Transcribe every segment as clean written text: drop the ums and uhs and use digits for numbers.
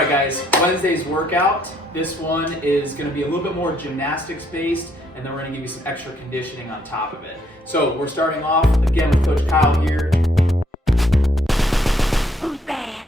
right, guys, Wednesday's workout. This one is gonna be a little bit more gymnastics based, and then we're gonna give you some extra conditioning on top of it. So we're starting off, again, with Coach Kyle here.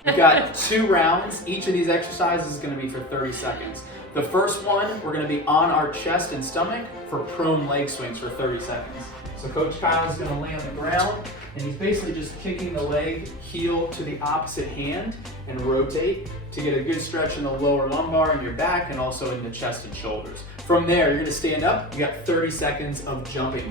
We've got 2 rounds. Each of these exercises is gonna be for 30 seconds. The first one, we're gonna be on our chest and stomach for prone leg swings for 30 seconds. So Coach Kyle is gonna lay on the ground, and he's basically just kicking the leg heel to the opposite hand and rotate to get a good stretch in the lower lumbar and your back, and also in the chest and shoulders. From there, you're gonna stand up. You got 30 seconds of jumping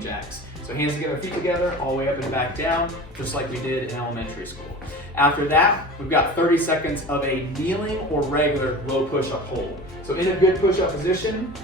jacks. So hands together, feet together, all the way up and back down, just like we did in elementary school. After that, we've got 30 seconds of a kneeling or regular low push-up hold. So in a good push-up position,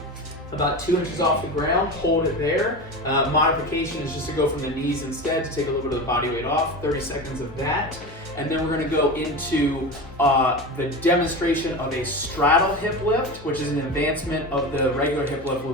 about 2 inches off the ground, hold it there. Modification is just to go from the knees instead to take a little bit of the body weight off, 30 seconds of that. And then we're gonna go into the demonstration of a straddle hip lift, which is an advancement of the regular hip lift,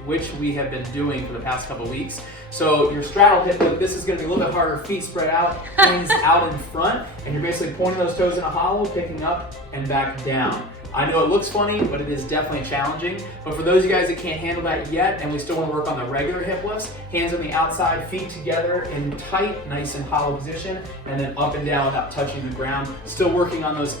which we have been doing for the past couple weeks. So your straddle hip lift, this is gonna be a little bit harder, feet spread out, hands out in front, and you're basically pointing those toes in a hollow, picking up and back down. I know it looks funny, but it is definitely challenging. But for those of you guys that can't handle that yet, and we still want to work on the regular hip lifts, hands on the outside, feet together in tight, nice and hollow position, and then up and down without touching the ground. Still working on those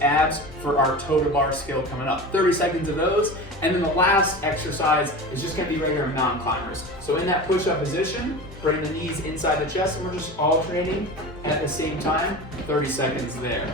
abs for our toe to bar skill coming up. 30 seconds of those. And then the last exercise is just gonna be regular mountain climbers. So in that push-up position, bring the knees inside the chest, and we're just alternating at the same time, 30 seconds there.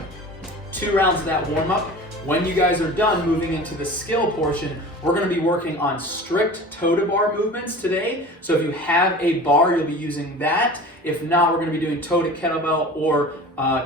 2 rounds of that warm-up. When you guys are done moving into the skill portion, we're gonna be working on strict toe to bar movements today. So if you have a bar, you'll be using that. If not, we're gonna be doing toe to kettlebell or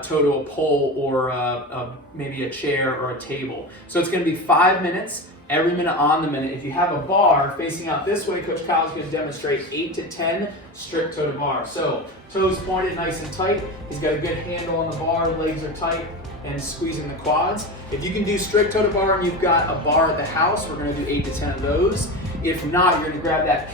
toe to a pole or maybe a chair or a table. So it's gonna be 5 minutes, every minute on the minute. If you have a bar facing out this way, Coach Kyle's gonna demonstrate 8 to 10 strict toe to bar. So toes pointed nice and tight. He's got a good handle on the bar, legs are tight, and squeezing the quads. If you can do strict toe to bar and you've got a bar at the house, we're gonna do 8 to 10 of those. If not, you're gonna grab that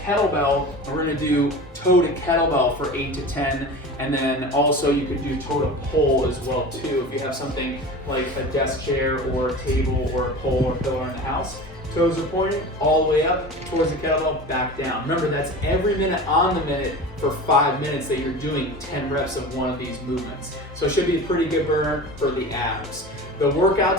kettlebell and we're gonna do toe to kettlebell for 8 to 10. And then also you could do toe to pole as well too. If you have something like a desk chair or a table or a pole or pillar in the house. Toes are pointing all the way up towards the kettlebell, back down. Remember, that's every minute on the minute for 5 minutes that you're doing 10 reps of one of these movements. So it should be a pretty good burn for the abs. The workout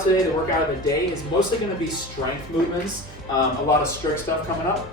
today, the workout of the day, is mostly gonna be strength movements. A lot of strict stuff coming up.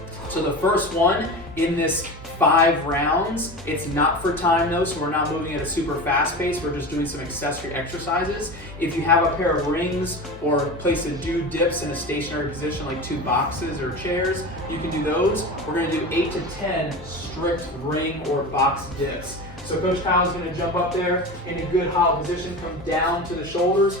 So the first one in this 5 rounds, it's not for time though, so we're not moving at a super fast pace, we're just doing some accessory exercises. If you have a pair of rings or a place to do dips in a stationary position like 2 boxes or chairs, you can do those. We're gonna do 8 to 10 strict ring or box dips. So Coach Kyle's gonna jump up there in a good hollow position, come down to the shoulders,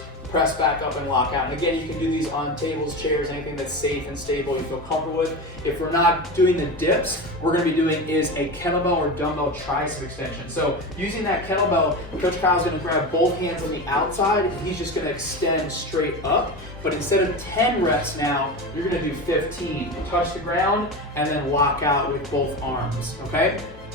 press back up and lock out. And again, you can do these on tables, chairs, anything that's safe and stable you feel comfortable with. If we're not doing the dips, we're gonna be doing is a kettlebell or dumbbell tricep extension. So using that kettlebell, Coach Kyle's gonna grab both hands on the outside and he's just gonna extend straight up. But instead of 10 reps now, you're gonna do 15. Touch the ground and then lock out with both arms, okay?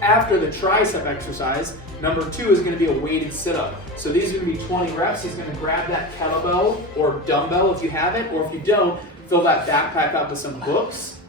After the tricep exercise, number 2 is gonna be a weighted sit-up. So these are gonna be 20 reps. He's gonna grab that kettlebell or dumbbell if you have it, or if you don't, fill that backpack up with some books.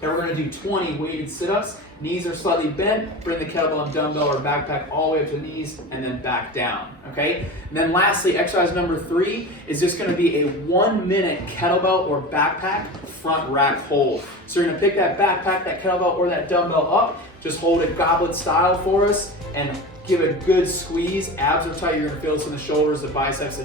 Then we're gonna do 20 weighted sit-ups. Knees are slightly bent, bring the kettlebell and dumbbell or backpack all the way up to the knees and then back down, okay? And then lastly, exercise number 3 is just gonna be a 1-minute kettlebell or backpack front rack hold. So you're gonna pick that backpack, that kettlebell or that dumbbell up, just hold it goblet style for us and give it a good squeeze. Abs are tight, you're gonna feel this in the shoulders, the biceps, the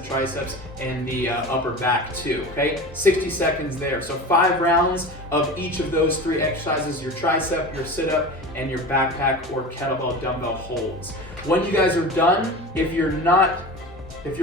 triceps, and the upper back too, okay? 60 seconds there. So 5 rounds of each of those 3 exercises, your tricep, your sit-up, and your backpack or kettlebell dumbbell holds. When you guys are done, if you're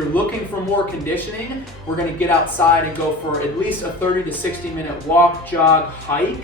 looking for more conditioning, we're gonna get outside and go for at least a 30 to 60 minute walk, jog, hike.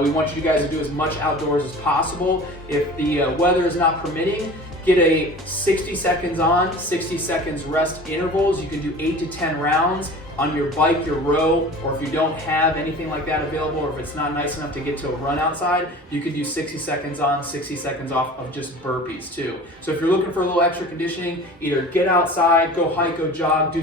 We want you guys to do as much outdoors as possible. If the weather is not permitting, get a 60 seconds on, 60 seconds rest intervals. You can do 8 to 10 rounds on your bike, your row, or if you don't have anything like that available, or if it's not nice enough to get to a run outside, you can do 60 seconds on, 60 seconds off of just burpees too. So if you're looking for a little extra conditioning, either get outside, go hike, go jog, do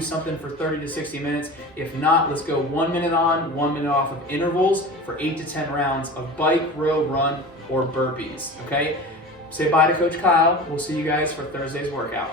something for 30 to 60 minutes. If not, let's go 1 minute on, 1 minute off of intervals for 8 to 10 rounds of bike, row, run, or burpees, okay? Say bye to Coach Kyle. We'll see you guys for Thursday's workout.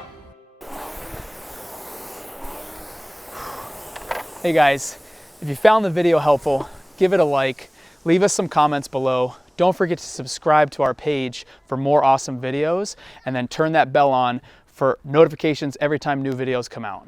Hey guys, if you found the video helpful, give it a like, leave us some comments below. Don't forget to subscribe to our page for more awesome videos, and then turn that bell on for notifications every time new videos come out.